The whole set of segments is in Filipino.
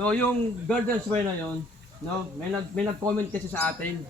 So yung garden swine na yon, no, may nag-comment kasi sa atin.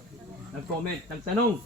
Nag-comment, nagtanong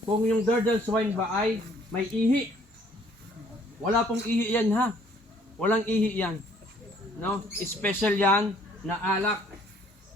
kung yung garden swine ba ay may ihi. Wala pong ihi yan ha. Walang ihi yan. No, special yan na alak.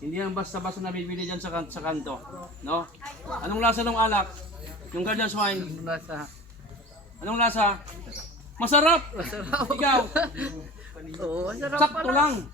Hindi yan basta-basta nabibili dyan sa kanto. No? Anong lasa ng alak? Yung garden swine? Lasa. Anong lasa? Masarap! Masarap. Ikaw? Oo, masarap Sakto lang.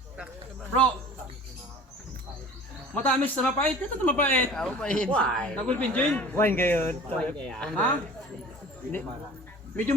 Bro, matamis na mapait. Ito na mapait. Ako pa yun. Nagulpin Jin? Wine kayo. Ha? Medyo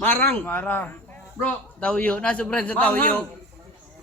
marang. Marang. Bro, Tawyo. Nasa brand sa tawyo.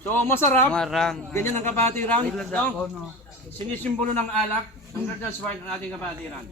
so masarap. Marang. Ganyan ang kapatiran. Ilada ko, No? no? Sinisimbolo ng alak. Ang garden swine ng ating kapatiran.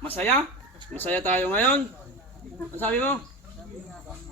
Masaya? Masaya tayo ngayon. Ano sabi mo?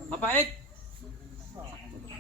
Mapait?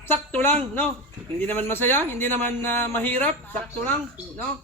Sakto lang, no? Hindi naman masaya, hindi naman mahirap, sakto lang, no?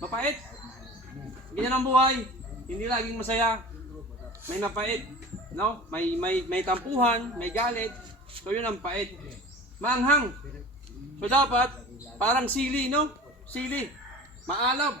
Mapait. Ganyan ang buhay. Hindi laging masaya. May mapait, no? May tampuhan, may galit. So yun ang pait. Maanghang. So dapat parang sili, no? Sili. Maalab.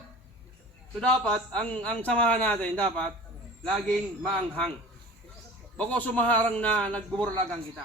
So dapat ang samahan natin dapat laging maanghang. Bako sumaharang na nagbuburlagan kita.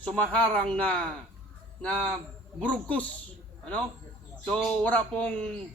Sumaharang na burugkos. Ano? So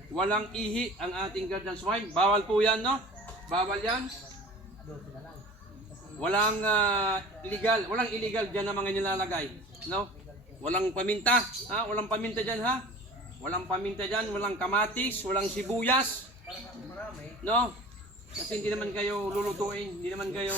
walang ihi ang ating garden swine. Bawal po 'yan, no? Bawal 'yan. Walang illegal diyan na mga nilalagay, no? Walang paminta, ha? Walang paminta diyan, ha? Walang paminta diyan, walang kamatis, walang sibuyas. No? Kasi hindi naman kayo lulutuin, hindi naman kayo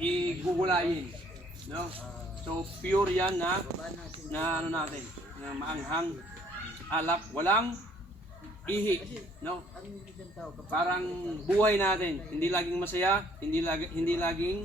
igugulayin, no? So pure 'yan na ano natin, na maanghang alak, walang ihi, no? Parang buhay natin, hindi laging masaya, hindi laging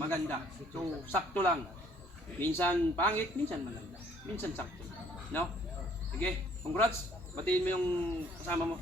maganda. So sakto lang. Minsan pangit, minsan maganda. Minsan sakto, no? Sige, congrats. Batiin mo yung kasama mo.